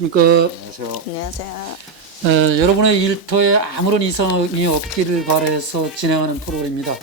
안녕하십니까. 안녕하세요. 안녕하세요. 여러분의 일터에 아무런 이상이 없기를 바라서 진행하는 프로그램입니다.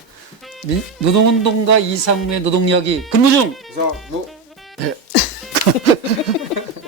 노동운동가 이상무의 노동이야기 근무 중! 이상무. 네.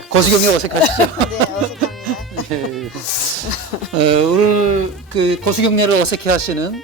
거시경이 어색하시죠? 네, 어색합니다. 오늘 그 거시경례를 어색해 하시는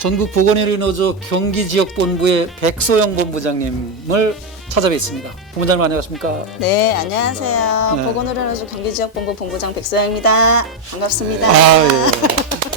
전국 보건의료노조 경기지역본부의 백소영 본부장님을 찾아뵙습니다. 본부장님 안녕하십니까? 네, 안녕하세요. 네. 보건의료노조 경기지역본부 본부장 백소영입니다. 반갑습니다. 아, 예.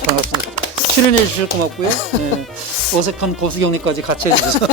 반갑습니다. 출연해 주셔서 고맙고요. 네. 어색한 거시경례까지 같이 해주셔서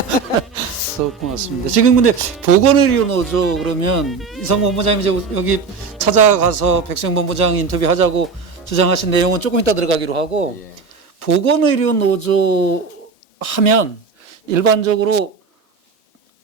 고맙습니다. 지금 근데 보건의료노조 그러면 이성 본부장님 이제 여기 찾아가서 백소영 본부장 인터뷰하자고 주장하신 내용은 조금 이따 들어가기로 하고 예. 보건의료노조 하면 일반적으로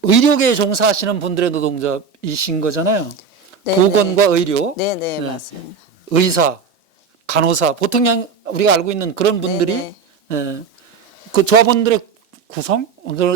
의료계에 종사하시는 분들의 노동자이신 거잖아요. 네, 보건과 의료, 네, 네, 맞습니다. 의사, 간호사, 보통 그냥 우리가 알고 있는 그런 분들이 네, 예, 그 조합원들의 구성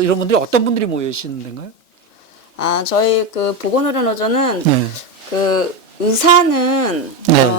이런 분들이 어떤 분들이 모여 계시는 데인가요? 아, 저희 그 보건의료노조는 네. 그 의사는 네.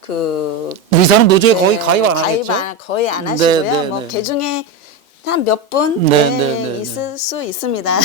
그 의사는 노조에 네, 거의 가입 안 하겠죠? 거의 안 네, 하시고요. 네, 뭐 네. 개 중에 한 몇 분 네, 네, 네, 있을 수 있습니다.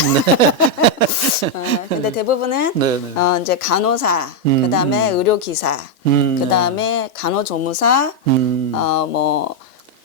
근데 대부분은 네, 네. 이제 간호사, 그다음에 의료기사, 그다음에 간호조무사, 뭐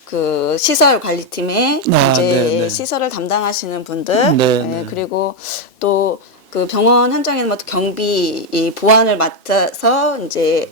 그 시설 관리팀에 아, 이제 네, 네. 시설을 담당하시는 분들, 네, 네. 그리고 또 그 병원 현장에는 뭐 경비 이 보안을 맡아서 이제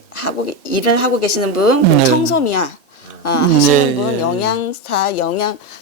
일을 하고 계시는 분, 네. 청소미야. 하시는 네, 분, 예, 영양사,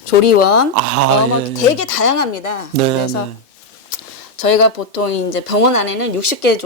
조리원, 아, 뭐 예, 되게 다양합니다. 네, 그래서 네. 저희가 보통 이제 병원 안에는 60개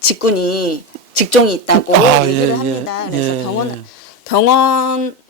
직종이 있다고 아, 얘기를 예, 합니다. 예, 그래서 예.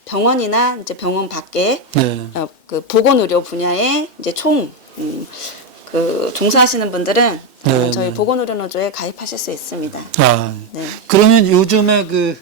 병원이나 이제 병원 밖에 네. 그 보건의료 분야에 이제 그 종사하시는 분들은 네, 저희 네. 보건의료노조에 가입하실 수 있습니다. 아, 네. 그러면 요즘에 그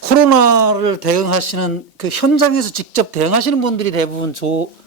코로나를 대응하시는 그 현장에서 직접 대응하시는 분들이 대부분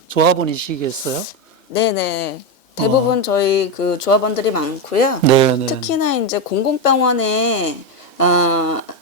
조합원이시겠어요? 네네. 대부분 저희 그 조합원들이 많고요. 네, 네. 특히나 이제 공공병원에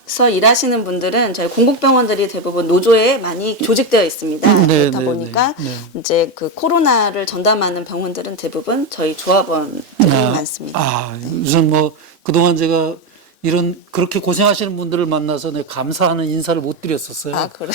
서 일하시는 분들은 저희 공공병원들이 대부분 노조에 많이 조직되어 있습니다. 네, 그렇다 네, 보니까 네, 이제 그 코로나를 전담하는 병원들은 대부분 저희 조합원들이 많습니다. 아, 우선 뭐 그동안 제가 이런 그렇게 고생하시는 분들을 만나서 내가 감사하는 인사를 못 드렸었어요. 아, 그래요?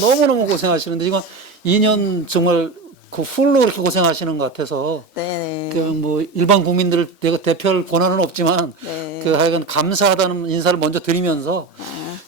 너무너무 고생하시는데 이건 2년 정말 그 훌로 그렇게 고생하시는 것 같아서 네네. 그 뭐 일반 국민들을 내가 대표할 권한은 없지만 네. 그 하여간 감사하다는 인사를 먼저 드리면서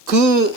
그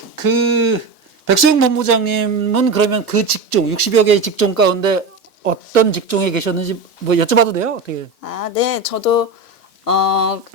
백소영 본부장님은 그러면 그 직종 60여 개의 직종 가운데 어떤 직종에 계셨는지 뭐 여쭤봐도 돼요? 어떻게? 아, 네. 저도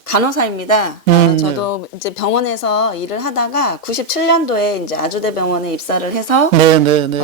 간호사입니다. 저도 이제 병원에서 일을 하다가 97년도에 이제 아주대병원에 입사를 해서 네네네.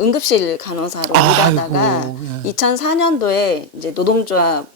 응급실 간호사로 아이고, 일하다가 예. 2004년도에 이제 노동조합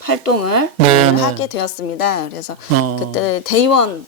활동을 네, 네. 하게 되었습니다. 그래서 어. 그때 대의원을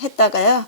했다가요.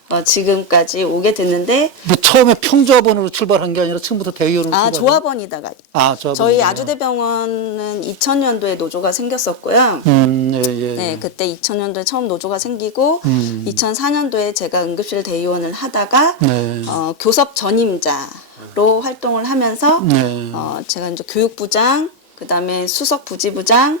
지금까지 오게 됐는데 뭐 처음에 평조합원으로 출발한 게 아니라 처음부터 대의원으로 출발한 조합원이다가 조합원. 저희 아주대병원은 2000년도에 노조가 생겼었고요. 예, 예. 네, 그때 2000년도에 처음 노조가 생기고 2004년도에 제가 응급실 대의원을 하다가 네. 교섭 전임자로 활동을 하면서 네. 제가 이제 교육부장, 그다음에 수석 부지부장,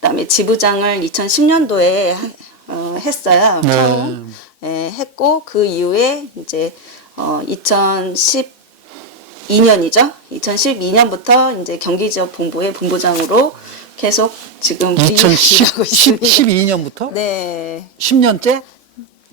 그다음에 지부장을 2010년도에 했어요. 네. 처음 했고 그 이후에 이제 2012년이죠. 2012년부터 이제 경기지역 본부의 본부장으로 계속 지금 일하고 있습니다. 12년부터? 네. 10년째?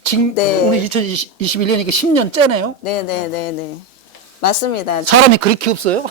지금 네. 오늘 2021년이니까 10년째네요. 네. 맞습니다. 사람이 그렇게 없어요?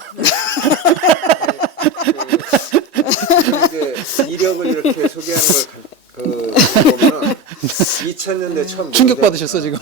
이제 이력을 이렇게 소개하는 걸 보면 2000년대 처음 충격 받으셨어 지금.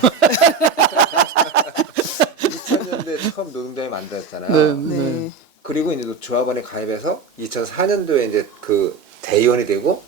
2000년대 처음 노동당이 만들었잖아요. 네. 그리고 이제 조합원에 가입해서 2004년도에 이제 그 대의원이 되고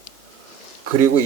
그리고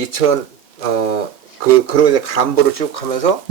그러고 이제 간부를 쭉 하면서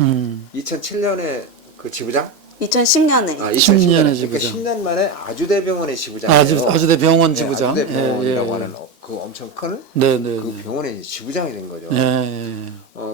2007년에 그 지부장? 2010년에 10년에 그러니까 지부장. 10년 만에 아주대병원의 지부장이에요. 아주대 병원 지부장. 아주대병원이라고 예, 예. 하는 그 엄청 큰 네, 네. 그 병원의 이제 지부장이 된 거죠. 예.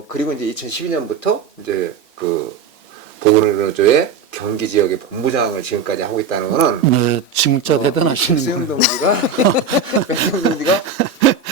그리고 이제 2012년부터 이제 그 보건의료노조의 경기 지역의 본부장을 지금까지 하고 있다는 거는 네, 진짜 대단하시는 백수영 거예요. 동지가 백수영 동지가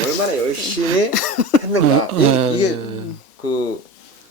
얼마나 열심히 했는가. 이게 그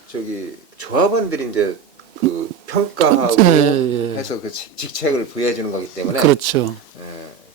저기 조합원들이 이제 그 평가하고 예, 예. 해서 그 직책을 부여해 주는 거기 때문에 그렇죠.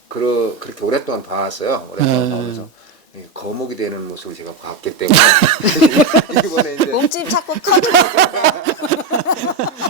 그렇게 오랫동안 봐왔어요. 오랫동안 예. 봐오면서 거목이 되는 모습을 제가 봤기 때문에 이번에 이제 몸집 자꾸 커져.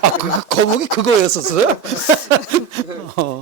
아, 그 거북이 그거였었어요?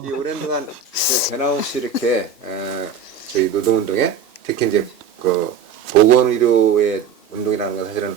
이 오랜 동안 그 변함없이 이렇게 저희 노동운동에 특히 이제 그 보건의료의 운동이라는 건 사실은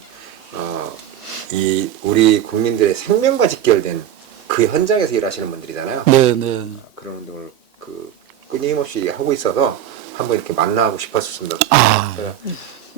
이 우리 국민들의 생명과 직결된 그 현장에서 일하시는 분들이잖아요. 네, 네. 그런 운동을 그 끊임없이 하고 있어서 한번 이렇게 만나고 싶었습니다. 아,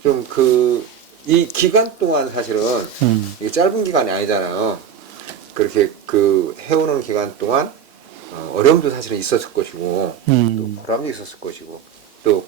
좀 이 기간 동안 사실은 이게 짧은 기간이 아니잖아요. 그렇게 그 해오는 기간 동안 어려움도 사실은 있었을 것이고 또 보람도 있었을 것이고 또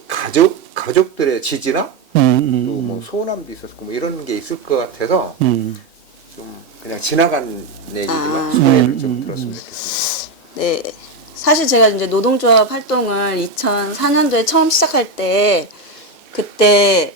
가족들의 지지나 또 뭐 소원함도 있었고 뭐 이런 게 있을 것 같아서 좀 그냥 지나간 얘기지만 소개를 좀 들었으면 좋겠습니다. 네. 사실 제가 이제 노동조합 활동을 2004년도에 처음 시작할 때 그때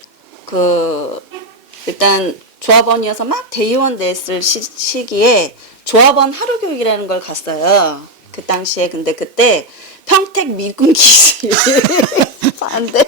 일단 조합원이어서 막 대의원 됐을 시기에 조합원 하루 교육이라는 걸 갔어요. 그 당시에 근데 그때 평택 미군 기지 반대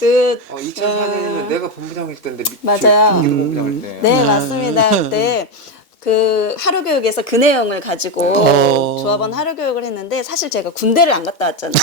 2004년이면 내가 본부장일 때인데 맞아요. 본부장일 때. 네, 맞습니다. 그때 그 하루 교육에서 그 내용을 가지고 조합원 하루 교육을 했는데 사실 제가 군대를 안 갔다 왔잖아요.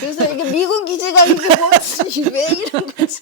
그래서 이게 미군 기지가 이게 뭐지 왜 이런 거지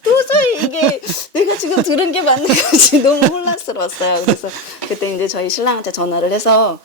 도저히 이게 내가 지금 들은 게 맞는 건지 너무 혼란스러웠어요. 그래서 그때 이제 저희 신랑한테 전화를 해서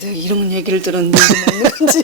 내가 이런 얘기를 들었는데 이게 맞는 건지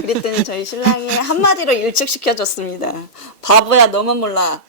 그랬더니 저희 신랑이 한마디로 일축시켜줬습니다. 바보야 너만 몰라.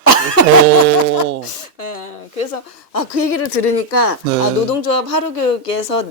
오. 네, 그래서 그 얘기를 들으니까 네. 노동조합 하루 교육에서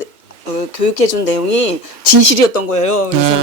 교육해준 내용이 진실이었던 거예요. 그래서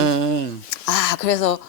그래서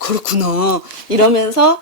그렇구나 이러면서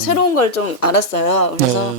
새로운 걸 좀 알았어요. 그래서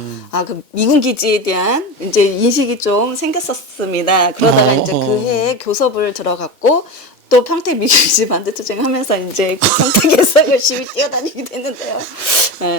그 미군 기지에 대한 이제 인식이 좀 생겼었습니다. 그러다가 이제 그 해에 교섭을 들어갔고 또 평택 미군기지 반대투쟁하면서 이제 평택에서 열심히 뛰어다니게 됐는데요.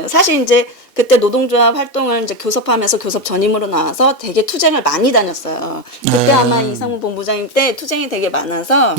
사실 이제 그때 노동조합 활동을 이제 교섭하면서 교섭 전임으로 나와서 되게 투쟁을 많이 다녔어요. 그때 아마 이상무 본부장님 때 투쟁이 되게 많아서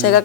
제가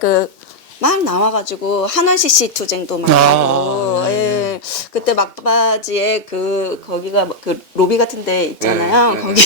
막 나와가지고 한원 CC 투쟁도 막 하고, 예. 그때 막바지에 거기가 그 로비 같은 데 있잖아요. 거기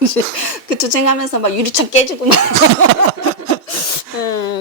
이제 그 투쟁하면서 막 유리창 깨지고 막.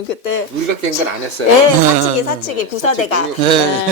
그때 우리가 깬 건 안 했어요. 네, 사치기 구사대가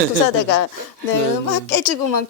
구사대가 막 깨지고 막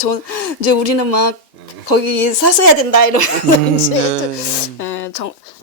이제 우리는 막 거기 사수해야 된다 이러면서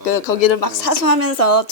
이제 거기를 막 사수하면서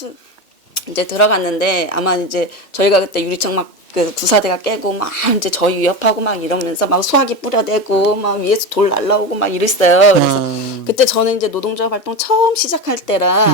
이제 들어갔는데 아마 이제 저희가 그때 유리창 막 구사대가 깨고 막 이제 저희 위협하고 막 이러면서 막 소화기 뿌려대고 막 위에서 돌 날라오고 막 이랬어요. 그래서 그때 저는 이제 노동조합 활동 처음 시작할 때라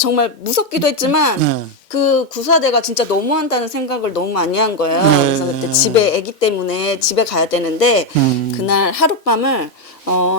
정말 무섭기도 했지만 그 구사대가 진짜 너무한다는 생각을 너무 많이 한 거예요. 그래서 그때 집에 아기 때문에 집에 가야 되는데 그날 하룻밤을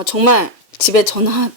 정말 집에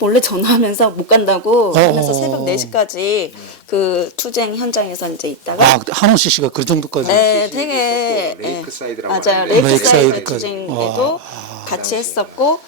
몰래 전화하면서 못 간다고 하면서 새벽 4시까지 그 투쟁 현장에서 이제 있다가 한원 씨가 그 정도까지. 네, 되게 레이크사이드라고 맞아요. 하는데. 레이크사이드 레이크사이드까지. 투쟁에도 같이 했었고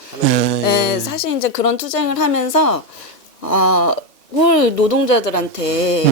사실 이제 그런 투쟁을 하면서 우리 노동자들한테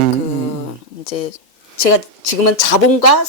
이제 제가 지금은 자본과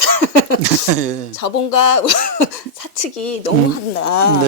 사측이 너무 한다.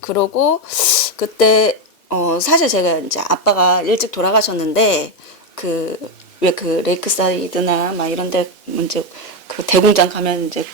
그러고 그때 사실 제가 이제 아빠가 일찍 돌아가셨는데 왜 그 레이크사이드나 막 이런데 이제 그 대공장 가면 이제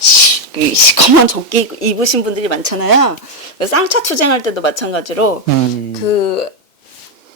시커먼 조끼 입으신 분들이 많잖아요. 쌍차 투쟁할 때도 마찬가지로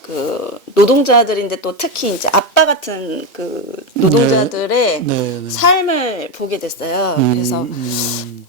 그 노동자들인데 또 특히 이제 아빠 같은 그 노동자들의 네, 네. 삶을 보게 됐어요. 그래서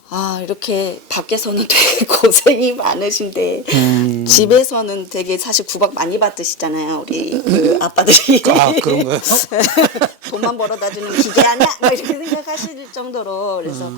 아 이렇게 밖에서는 되게 고생이 많으신데 집에서는 되게 사실 구박 많이 받으시잖아요. 우리 그 아빠들이. 아, 그런가요? 돈만 벌어다 주는 기계 아니야? 막 이렇게 생각하실 정도로 그래서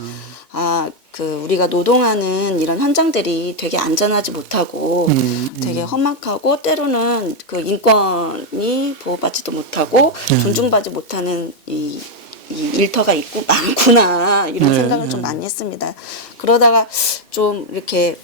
아 그 우리가 노동하는 이런 현장들이 되게 안전하지 못하고 되게 험악하고 때로는 그 인권이 보호받지도 못하고 존중받지 못하는 이 일터가 있고 많구나 이런 네, 생각을 좀 많이 했습니다. 그러다가 좀 이렇게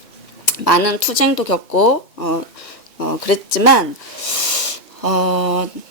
많은 투쟁도 겪고 그랬지만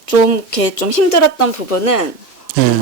좀 이렇게 좀 힘들었던 부분은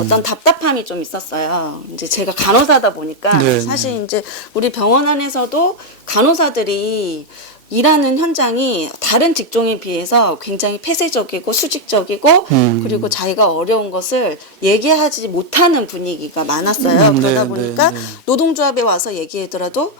어떤 답답함이 좀 있었어요. 이제 제가 간호사다 보니까 네, 사실 이제 우리 병원 안에서도 간호사들이 일하는 현장이 다른 직종에 비해서 굉장히 폐쇄적이고 수직적이고 그리고 자기가 어려운 것을 얘기하지 못하는 분위기가 많았어요. 그러다 네, 보니까 네, 네. 노동조합에 와서 얘기하더라도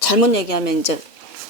잘못 얘기하면 이제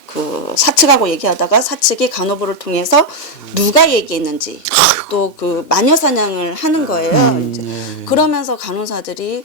그 사측하고 얘기하다가 사측이 간호부를 통해서 누가 얘기했는지 또 그 마녀 사냥을 하는 거예요. 이제 그러면서 간호사들이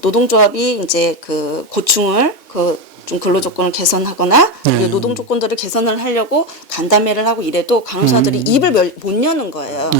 노동조합이 이제 그 고충을 그 좀 근로 조건을 개선하거나 그리고 노동 조건들을 개선을 하려고 간담회를 하고 이래도 간호사들이 입을 못 여는 거예요.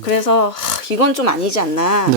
그래서 이건 좀 아니지 않나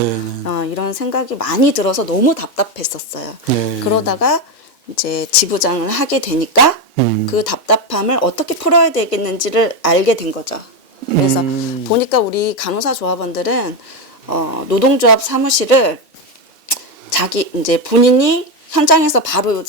이런 생각이 많이 들어서 너무 답답했었어요. 그러다가 이제 지부장을 하게 되니까 그 답답함을 어떻게 풀어야 되겠는지를 알게 된 거죠. 그래서 보니까 우리 간호사 조합원들은 노동조합 사무실을 자기 이제 본인이 현장에서 바로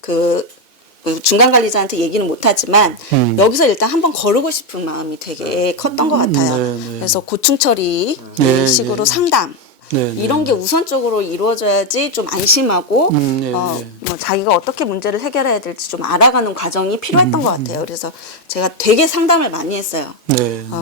그 중간 관리자한테 얘기는 못하지만 여기서 일단 한번 거르고 싶은 마음이 되게 컸던 것 같아요. 그래서 고충 처리 식으로 상담 이런 게 우선적으로 이루어져야지 좀 안심하고 뭐 자기가 어떻게 문제를 해결해야 될지 좀 알아가는 과정이 필요했던 것 같아요. 그래서 제가 되게 상담을 많이 했어요.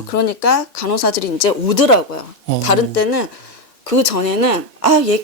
그러니까 간호사들이 이제 오더라고요. 다른 때는 그 전에는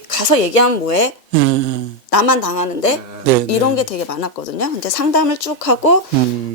가서 얘기하면 뭐해? 나만 당하는데 이런 게 되게 많았거든요. 근데 상담을 쭉 하고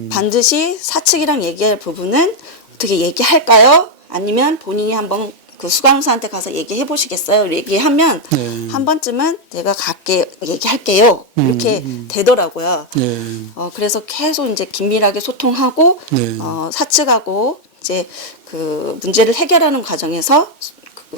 반드시 사측이랑 얘기할 부분은 어떻게 얘기할까요? 아니면 본인이 한번 그 수간호사한테 가서 얘기해 보시겠어요? 얘기하면 한 번쯤은 내가 갈게 얘기할게요. 이렇게 되더라고요. 그래서 계속 이제 긴밀하게 소통하고 사측하고 이제 그 문제를 해결하는 과정에서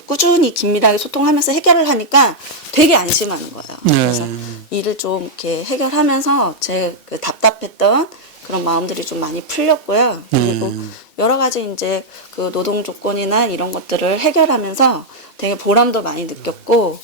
꾸준히 긴밀하게 소통하면서 해결을 하니까 되게 안심하는 거예요. 그래서 일을 좀 이렇게 해결하면서 제 그 답답했던 그런 마음들이 좀 많이 풀렸고요. 그리고 여러 가지 이제 그 노동 조건이나 이런 것들을 해결하면서 되게 보람도 많이 느꼈고,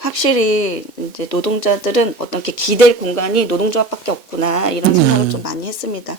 확실히 이제 노동자들은 어떤 게 기댈 공간이 노동조합밖에 없구나 이런 생각을 좀 많이 했습니다.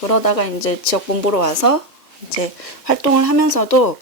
그러다가 이제 지역본부로 와서 이제 활동을 하면서도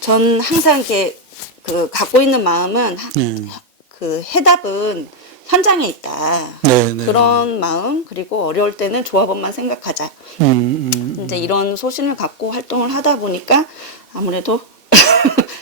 전 항상 이렇게 그 갖고 있는 마음은 그 해답은 현장에 있다. 그런 마음 그리고 어려울 때는 조합원만 생각하자. 이제 이런 소신을 갖고 활동을 하다 보니까 아무래도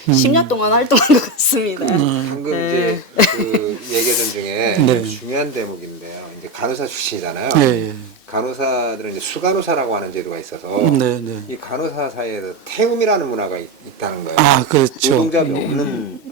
10년 동안 활동한 것 같습니다. 방금 이제 그 얘기하던 중에 중요한 대목인데요. 이제 간호사 출신이잖아요. 간호사들은 이제 수간호사라고 하는 제도가 있어서 이 간호사 사이에서 태움이라는 문화가 있다는 거예요. 아, 그렇죠. 노동자비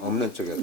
없는 쪽에서.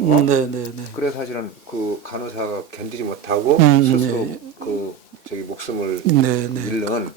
그래서 사실은 그 간호사가 견디지 못하고 스스로 그 저기 목숨을 잃는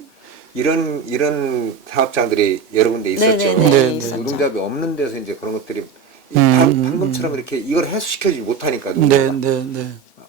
이런 사업장들이 여러 군데 있었죠. 있었죠. 노동자비 없는 데서 이제 그런 것들이 방금처럼 이렇게 이걸 해소시켜주지 못하니까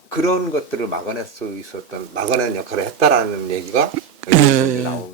그런 것들을 막아낼 수 있었던 막아내는 역할을 했다라는 얘기가 나오는 거예요.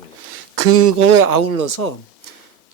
그거에 아울러서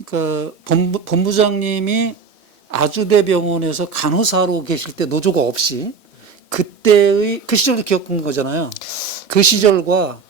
그 본부장님이 아주대병원에서 간호사로 계실 때 노조가 없이 그때의 그 시절도 겪은 거잖아요. 그 시절과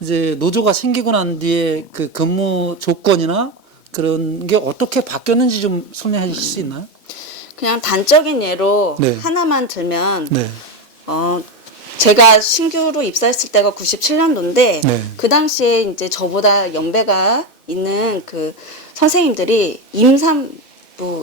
이제 노조가 생기고 난 뒤에 그 근무 조건이나 그런 게 어떻게 바뀌었는지 좀 설명해 주실 수 있나요? 그냥 단적인 예로 하나만 들면 제가 신규로 입사했을 때가 97년도인데 그 당시에 이제 저보다 연배가 있는 그 선생님들이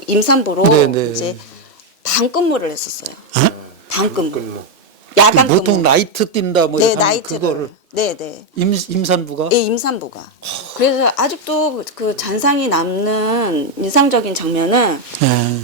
임산부로 이제 방근무를 했었어요. 방근무. 야간 근무. 보통 나이트 뛴다 뭐 네, 이렇게 하면 나이트를. 그거를 네, 네. 임산부가 예, 임산부가. 그래서 아직도 그 잔상이 남는 인상적인 장면은 예.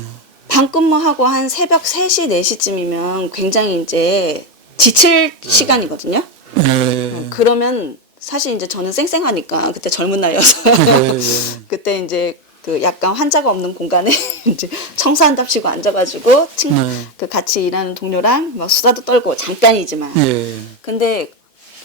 밤 근무하고 한 새벽 3시, 4시쯤이면 굉장히 이제 지칠 시간이거든요. 예. 그러면 사실 이제 저는 쌩쌩하니까 그때 젊은 나이여서 예. 그때 이제 그 약간 환자가 없는 공간에 이제 청소한답시고 앉아가지고 네. 그 같이 일하는 동료랑 막 수다도 떨고 잠깐이지만 예. 근데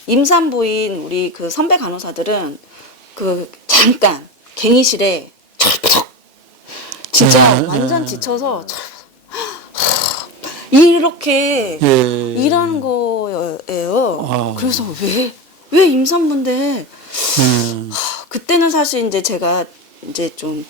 임산부인 우리 그 선배 간호사들은 그 잠깐 갱의실에 철푸덕 진짜 예. 완전 지쳐서 이렇게 예. 일하는 거예요. 아. 그래서 왜 임산부인데 음. 그때는 사실 이제 제가 이제 좀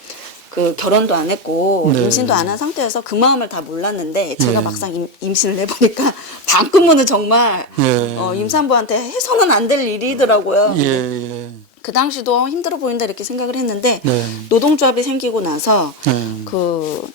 그 결혼도 안 했고 네. 임신도 안 한 상태여서 그 마음을 다 몰랐는데 제가 네. 막상 임신을 해보니까 방근무는 정말 예. 임산부한테 해서는 안 될 일이더라고요. 예. 예. 그 당시도 힘들어 보인다 이렇게 생각을 했는데 네. 노동조합이 생기고 나서 네. 그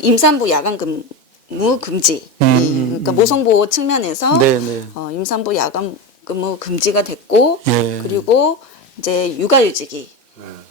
임산부 야간 근무 금지 그러니까 모성보호 측면에서 네, 네. 임산부 야간 근무 금지가 됐고 예. 그리고 이제 육아휴직이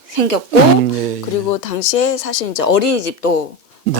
생겼고 예. 그리고 당시에 사실 이제 어린이집도 네.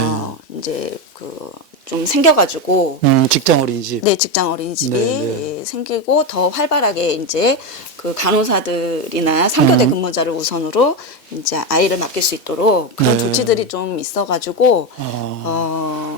이제 그 좀 생겨가지고 직장 어린이집. 네, 직장 어린이집이 네, 네. 예, 생기고 더 활발하게 이제 그 간호사들이나 상교대 근무자를 우선으로 이제 아이를 맡길 수 있도록 그런 네. 조치들이 좀 있어가지고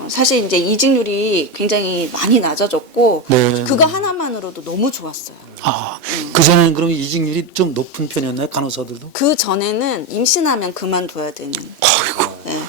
사실 이제 이직률이 굉장히 많이 낮아졌고 네. 그거 하나만으로도 너무 좋았어요. 아, 그전에는 그럼 이직률이 좀 높은 편이었나요? 간호사들도? 그 전에는 임신하면 그만둬야 되는. 아이고. 네.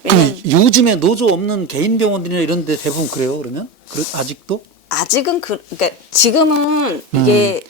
그 왜냐면 요즘에 노조 없는 개인 병원들이나 이런 데 대부분 그래요, 그러면? 아직도? 아직은 그러니까 지금은 이게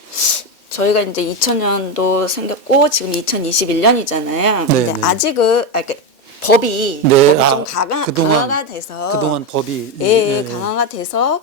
저희가 이제 2000년도 생겼고 지금 2021년이잖아요. 근데 네. 아직은 그러니까 법이 네, 좀 강화가 돼서 그동안 법이. 예, 강화가 돼서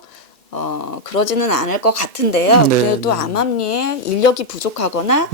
그러지는 않을 것 같은데요. 네, 그래도 네. 암암리에 인력이 부족하거나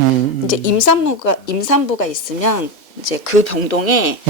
이제 임산부가 있으면 이제 그 병동에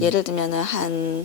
예를 들면은 한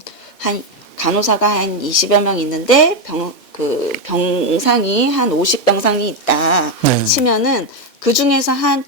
간호사가 한 20여 명 있는데 병상이 한 50병상이 있다 네. 치면은 그 중에서 한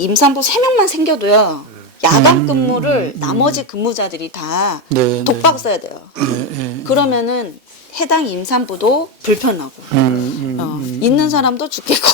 임산부 3명만 생겨도요. 야간 근무를 나머지 근무자들이 다 네, 독박 써야 돼요. 그러면은 해당 임산부도 불편하고 있는 사람도 죽겠고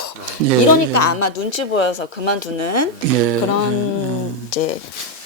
예, 이러니까 예. 아마 눈치 보여서 그만두는 예, 그런 이제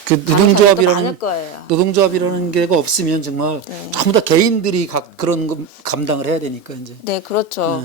그 간호사들도 많을 거예요. 노동조합이라는 게가 없으면 정말 네. 전부 다 개인들이 그런 거 감당을 해야 되니까 이제. 네, 그렇죠.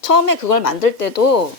처음에 그걸 만들 때도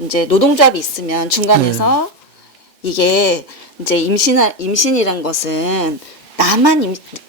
이제 노동조합이 있으면 중간에서 이게 이제 임신이란 것은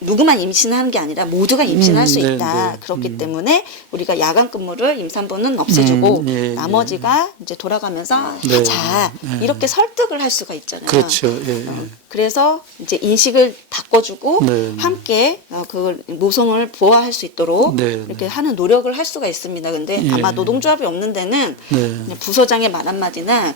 누구만 임신하는 게 아니라 모두가 임신할 수 네, 있다. 네. 그렇기 때문에 우리가 야간 근무를 임산부는 없애주고 예, 나머지가 이제 돌아가면서 네, 하자. 네. 이렇게 설득을 할 수가 있잖아요. 그렇죠. 예. 그래서 이제 인식을 바꿔주고 네. 함께 그걸 모성을 보호할 수 있도록 네, 이렇게 하는 노력을 할 수가 있습니다. 근데 예. 아마 노동조합이 없는 데는 네. 그냥 부서장의 말 한마디나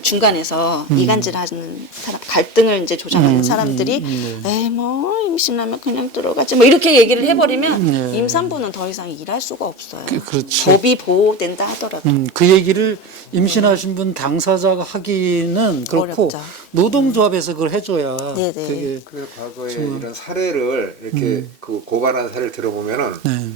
중간에서 이간질하는 사람, 갈등을 이제 조장하는 사람들이 에이 뭐 임신하면 그냥 들어가지 뭐 이렇게 얘기를 해버리면 네. 임산부는 더 이상 일할 수가 없어요. 그렇죠. 법이 보호된다 하더라도. 그 얘기를 임신하신 분 당사자가 하기는 그렇고 어렵죠. 노동조합에서 그걸 해줘야 네네. 그게 그래서 과거에 이런 사례를 이렇게 그 고발한 사례를 들어보면은 네.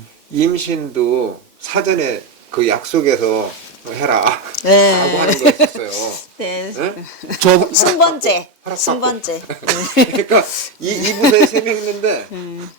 임신도 사전에 그 약속에서 해라 네. 라고 하는 거 있었어요. 네. 네? 조합 순번제. 허락받고. 순번제. 그러니까 이 부서에 3명 있는데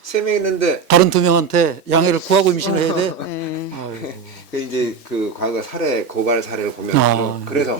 3명 있는데 다른 2명한테 양해를 구하고 임신을 해야 돼. 네. 아이고. 그 이제 그 과거 고발 사례를 보면 아. 그래서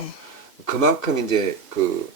그만큼 이제 그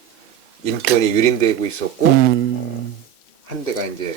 인권이 유린되고 있었고 한 대가 이제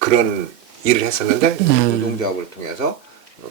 그런 일을 했었는데 노동조합을 통해서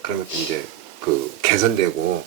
그런 것도 이제 개선되고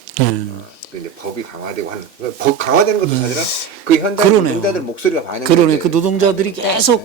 또 이제 법이 강화되고 하는 법 강화되는 것도 사실은 그 현장 그러네요. 노동자들 목소리가 반영돼. 그러네. 그 노동자들이 계속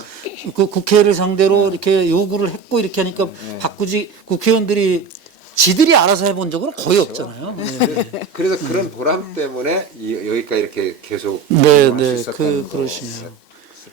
그 국회를 상대로 이렇게 요구를 했고 이렇게 하니까 바꾸지 국회의원들이 지들이 알아서 해본 적은 거의 없잖아요. 네. 그래서 그런 보람 때문에 여기까지 이렇게 계속 네, 할수 네. 있었던 그러시네요.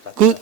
거. 그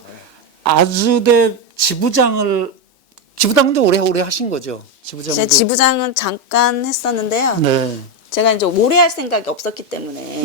아주대 지부장도 오래 하신 거죠. 지부장도. 제 지부장은 잠깐 했었는데요. 네. 제가 이제 오래 할 생각이 없었기 때문에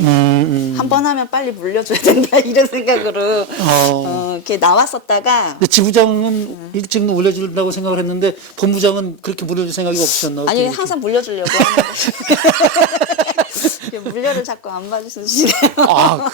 한 번 하면 빨리 물려줘야 된다 이런 생각으로 이렇게 나왔었다가 근데 지부장은 일찍 물려준다고 생각을 했는데 본부장은 그렇게 물려줄 생각이 없으셨나? 아니 어떻게 항상 물려주려고 하는데 물려를 자꾸 안 봐주시네요. 아,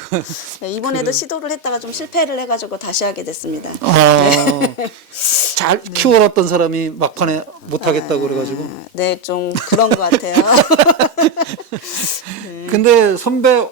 네, 이번에도 시도를 했다가 좀 실패를 해가지고 다시 하게 됐습니다. 잘 키워놨던 사람이 막판에 못하겠다고 그래가지고. 네, 좀 그런 것 같아요. 근데 선배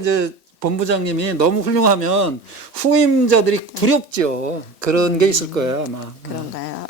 이제 본부장님이 너무 훌륭하면 후임자들이 두렵죠. 그런 게 있을 거예요, 아마. 그런가요?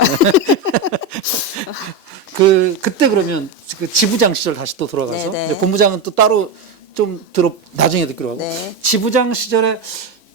그때 그러면 그 지부장 시절 다시 또 돌아가서 네네. 이제 본부장은 또 따로 좀 나중에 듣기로 하고 네. 지부장 시절에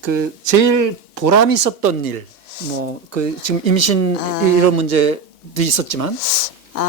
그 제일 보람 있었던 일, 뭐 그 지금 임신 이런 문제도 있었지만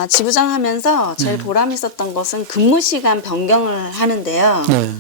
지부장 하면서 제일 보람 있었던 것은 근무 시간 변경을 하는데요. 네.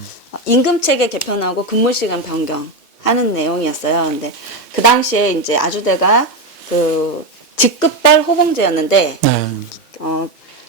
임금체계 개편하고 근무 시간 변경 하는 내용이었어요. 근데 그 당시에 이제 아주대가 그 직급별 호봉제였는데 네.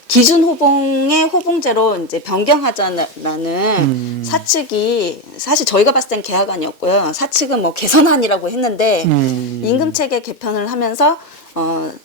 기준 호봉의 호봉제로 이제 변경하자라는 사측이 사실 저희가 봤을 땐 계약안이었고요. 사측은 뭐 개선안이라고 했는데 임금체계 개편을 하면서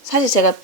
사실 제가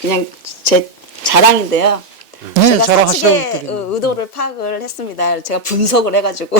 그냥 제 자랑인데요. 네, 제가 자랑하시라고 사측의 드리는. 의도를 파악을 했습니다. 제가 분석을 해가지고.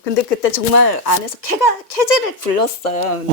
근데 그때 정말 안에서 캐제를 불렀어요.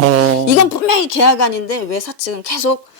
이건 분명히 계약안인데 왜 사측은 계속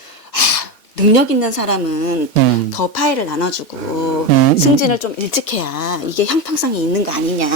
능력 있는 사람은 더 파일을 나눠주고 승진을 좀 일찍 해야 이게 형평성이 있는 거 아니냐.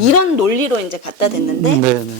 이런 논리로 이제 갖다 댔는데 네네.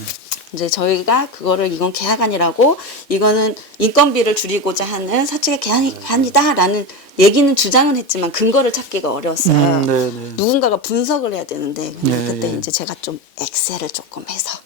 이제 저희가 그거를 이건 계약안이라고 이거는 인건비를 줄이고자 하는 사측의 계약안이다라는 얘기는 주장은 했지만 근거를 찾기가 어려웠어요. 네네. 누군가가 분석을 해야 되는데 네, 그때 네. 이제 제가 좀 엑셀을 조금 해서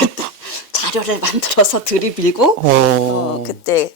그때 자료를 만들어서 들이밀고 그때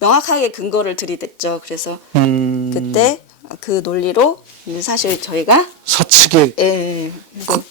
명확하게 근거를 들이댔죠. 그래서 그때 그 논리로 사실 저희가 사측의 그래서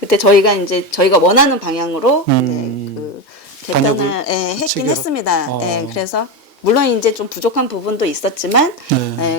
그때 저희가 이제 저희가 원하는 방향으로 그 개편을 반영을 했긴 체계로. 했습니다. 그래서 물론 이제 좀 부족한 부분도 있었지만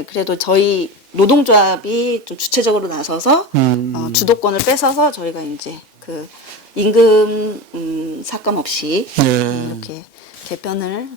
그래도 저희 노동조합이 좀 주체적으로 나서서 주도권을 뺏어서 저희가 이제 그 임금 삭감 없이 이렇게 개편을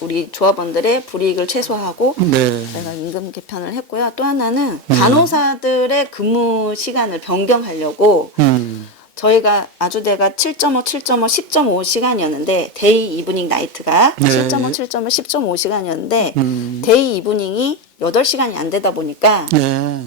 우리 조합원들의 불이익을 최소화하고 저희가 임금 개편을 했고요. 또 하나는 간호사들의 근무 시간을 변경하려고 저희가 아주대가 7.5, 7.5, 10.5 시간이었는데 데이 이브닝 나이트가 7.5, 7.5, 10.5 시간이었는데 데이 이브닝이 8시간이 안 되다 보니까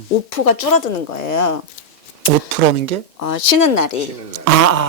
오프가 줄어드는 거예요. 오프라는 게? 쉬는 날이.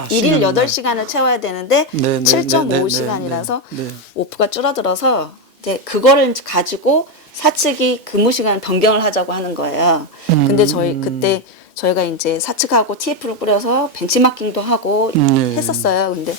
일일 쉬는 날. 8시간을 채워야 되는데 네, 네, 7.5시간이라서 네, 네. 오프가 줄어들어서 이제 그거를 가지고 사측이 근무 시간 변경을 하자고 하는 거예요. 근데 그때 저희가 이제 사측하고 TF를 꾸려서 벤치마킹도 하고 했었어요. 근데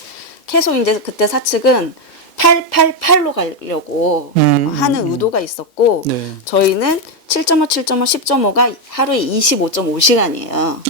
계속 이제 그때 사측은 888로 가려고 하는 의도가 있었고 저희는 7.5, 7.5, 10.5가 하루에 25.5시간이에요.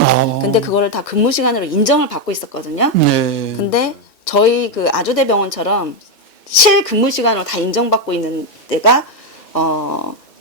근데 그거를 다 근무 시간으로 인정을 받고 있었거든요. 근데 저희 그 아주대 병원처럼 실 근무 시간으로 다 인정받고 있는 데가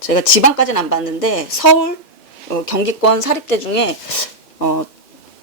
저희가 지방까지는 안 봤는데 서울, 경기권 사립대 중에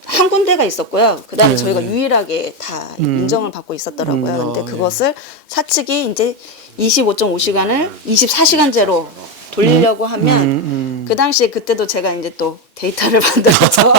한 군데가 있었고요. 그 다음에 저희가 유일하게 다 인정을 받고 있었더라고요. 근데 그것을 사측이 이제 25.5시간을 24시간제로 돌리려고 하면 그 당시에 그때도 제가 이제 또 데이터를 만들어서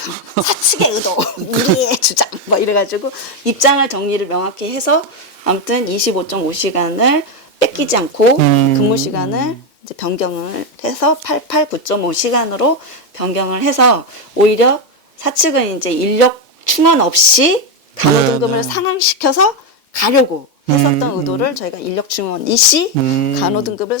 사측의 의도, 우리의 주장 뭐 이래가지고 입장을 정리를 명확히 해서 아무튼 25.5시간을 뺏기지 않고 근무 시간을 이제 변경을 해서 9.5시간으로 변경을 해서 오히려 사측은 이제 인력 충원 없이 간호등급을 상향시켜서 가려고 했었던 의도를 저희가 인력 충원 이시 간호등급을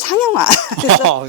상향화 해서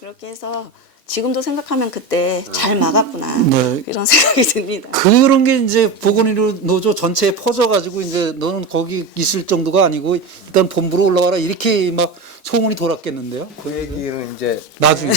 그렇게 해서 지금도 생각하면 그때 잘 막았구나 이런 생각이 듭니다. 그런 게 이제 보건의료 노조 전체에 퍼져가지고 이제 너는 거기 있을 정도가 아니고 일단 본부로 올라와라 이렇게 막 소문이 돌았겠는데요. 그 얘기는 이제 나중에.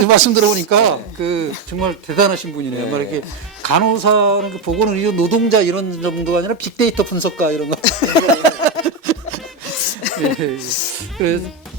이 말씀 들어보니까 그 정말 대단하신 분이네요. 네. 막 이렇게 간호사는 그 보건의료 노동자 이런 정도가 아니라 빅데이터 분석가 이런 거. 예.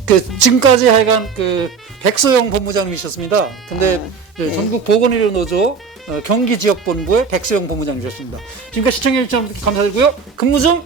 그 지금까지 하여간 그 백소영 본부장님이셨습니다. 근데 네. 전국 보건의료 노조 경기 지역본부의 백소영 본부장님이셨습니다. 지금까지 시청해주셔서 감사드리고요. 근무 중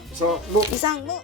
이상무